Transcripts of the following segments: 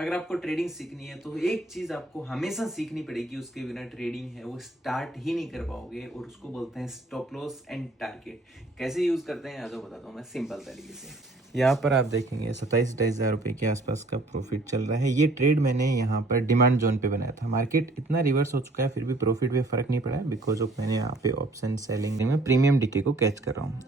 अगर आपको ट्रेडिंग सीखनी है तो एक चीज आपको हमेशा सीखनी पड़ेगी, उसके बिना ट्रेडिंग है वो स्टार्ट ही नहीं कर पाओगे, और उसको बोलते हैं स्टॉप लॉस एंड टारगेट। कैसे यूज करते हैं आज बताता हूँ मैं सिंपल तरीके से। यहाँ पर आप देखेंगे 27-28 हज़ार रुपये के आसपास का प्रॉफिट चल रहा है। ये ट्रेड मैंने यहाँ पर डिमांड जोन पे बनाया था। मार्केट इतना रिवर्स हो चुका है फिर भी प्रॉफिट में फर्क नहीं पड़ा है, बिकॉज ऑफ मैंने यहाँ पे ऑप्शन सेलिंग में प्रीमियम डीके को कैच कर रहा हूँ।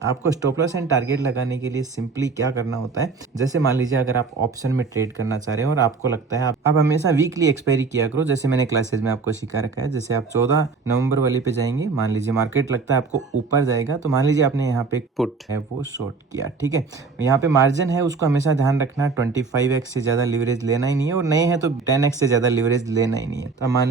आपको स्टॉप लॉस एंड टारगेट लगाने के लिए सिंपली क्या करना होता है, जैसे मान लीजिए अगर आप ऑप्शन में ट्रेड करना चाह रहे हैं और आपको लगता है आप हमेशा वीकली एक्सपायरी किया करो, जैसे मैंने क्लासेज में आपको सिखा रखा है। जैसे आप 14 नवंबर वाली पे जाएंगे, मान लीजिए मार्केट लगता है आपको ऊपर जाएगा, तो मान लीजिए आपने यहाँ पे एक पुट है वो शॉर्ट किया, ठीक है। यहाँ पे मार्जिन है उसको हमेशा ध्यान रखना, 25x से ज्यादा लीवरेज लेना ही नहीं है, और नहीं है तो 10x से ज्यादा लीवरेज लेना ही नहीं है। तो मान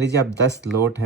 लीजिए आप 10 लोट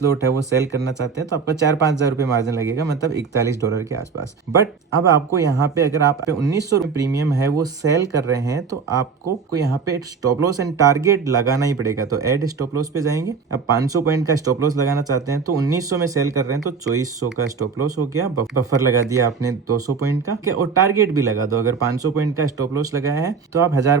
है वो सेल करना चाहते हैं, तो आपका 4-5 हज़ार रुपये मार्जिन लगेगा, मतलब $41 के आसपास। बट अब आपको यहाँ पे अगर आप 1900 रुपये प्रीमियम है वो सेल कर रहे हैं, तो आपको यहाँ पे स्टॉप लॉस एंड टारगेट लगाना ही पड़ेगा। तो एड स्टॉप लॉस पे जाएंगे, अब 500 पॉइंट का स्टॉप लॉस लगाना चाहते हैं, तो 1900 में सेल कर रहे हैं तो 2400 का स्टॉप लॉस हो गया, बफर लगा दिया आपने 200 पॉइंट का, और टारगेट भी लगा दो। अगर 500 पॉइंट का स्टॉप लॉस लगाया है तो आप 1000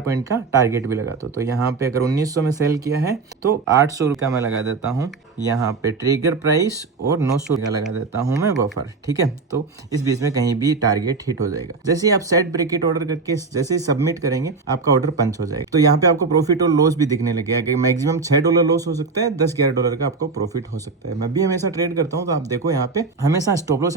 पॉइंट का टारगेट भी लगा दो। तो यहाँ पे अगर 1900 में सेल किया है तो 800 का मैं लगा देता हूँ यहाँ पे ट्रिगर प्राइस, और 900 का लगा देता हूँ मैं बफर, ठीक है। तो इस बीच में कहीं भी टारगेट हिट हो जाएगा। जैसे ही आप सेट ब्रेकेट ऑर्डर करके जैसे ही सबमिट करेंगे आपका ऑर्डर पंच हो जाएगा। तो यहाँ पे आपको प्रॉफिट और लॉस भी दिखने लगेगा। मैक्सिमम $6 लॉस हो सकता है, $10-11 का आपको प्रॉफिट हो सकता है। मैं भी हमेशा ट्रेड करता हूँ, तो आप देखो यहाँ पे हमेशा स्टॉप लॉस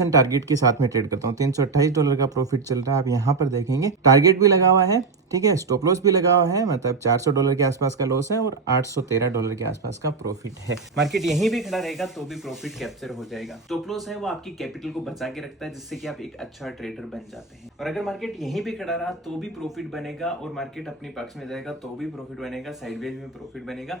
एंड टारगेट के साथ में ट्रेड करता हूँ। $328 का प्रॉफिट चल रहा है, आप यहाँ पर देखेंगे टारगेट भी लगा हुआ है, ठीक है, स्टॉप लॉस भी लगा हुआ है, मतलब $400 के आसपास का लॉस है और $813 के आसपास का प्रॉफिट है। मार्केट यहीं भी खड़ा रहेगा तो भी प्रॉफिट कैप्चर हो जाएगा। स्टॉप लॉस है वो आपकी कैपिटल को बचा के रखता है, जिससे कि आप एक अच्छा ट्रेडर बन जाते हैं। और अगर मार्केट यहीं भी खड़ा रहा तो भी प्रॉफिट बनेगा, और मार्केट अपने पक्ष में जाएगा तो भी प्रॉफिट बनेगा, साइडवेज में प्रॉफिट बनेगा।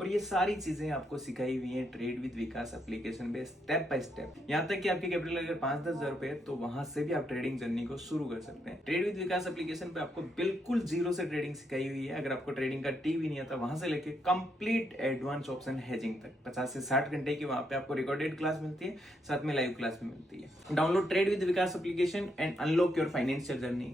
और ये सारी चीजें आपको सिखाई हुई है ट्रेड विद विकास एप्लीकेशन में, स्टेप बाय स्टेप। यहाँ तक कि आपकी कैपिटल अगर 5-10 हज़ार रुपए है तो वहां से भी आप ट्रेडिंग जर्नी को शुरू कर सकते हैं। ट्रेड विद विकास एप्लीकेशन पे आपको बिल्कुल जीरो से ट्रेडिंग सिखाई हुई है। अगर आपको ट्रेडिंग का टी भी नहीं आता, वहां से लेके कंप्लीट एडवांस ऑप्शन हेजिंग तक 50 से 60 घंटे की वहां पे आपको रिकॉर्डेड क्लास मिलती है, साथ में लाइव क्लास भी मिलती है। Download trade with Vikas application and unlock your financial journey.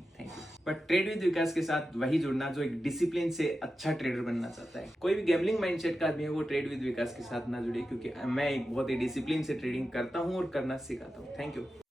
Thank you. But trade with Vikas के साथ वही जुड़ना जो एक डिसिप्लिन से अच्छा ट्रेडर बनना चाहता है। कोई भी गैम्बलिंग माइंडसेट का आदमी है वो ट्रेड विद विकास के साथ ना जुड़े, क्योंकि मैं एक बहुत ही डिसिप्लिन से ट्रेडिंग करता हूँ और करना सिखाता हूँ। Thank you.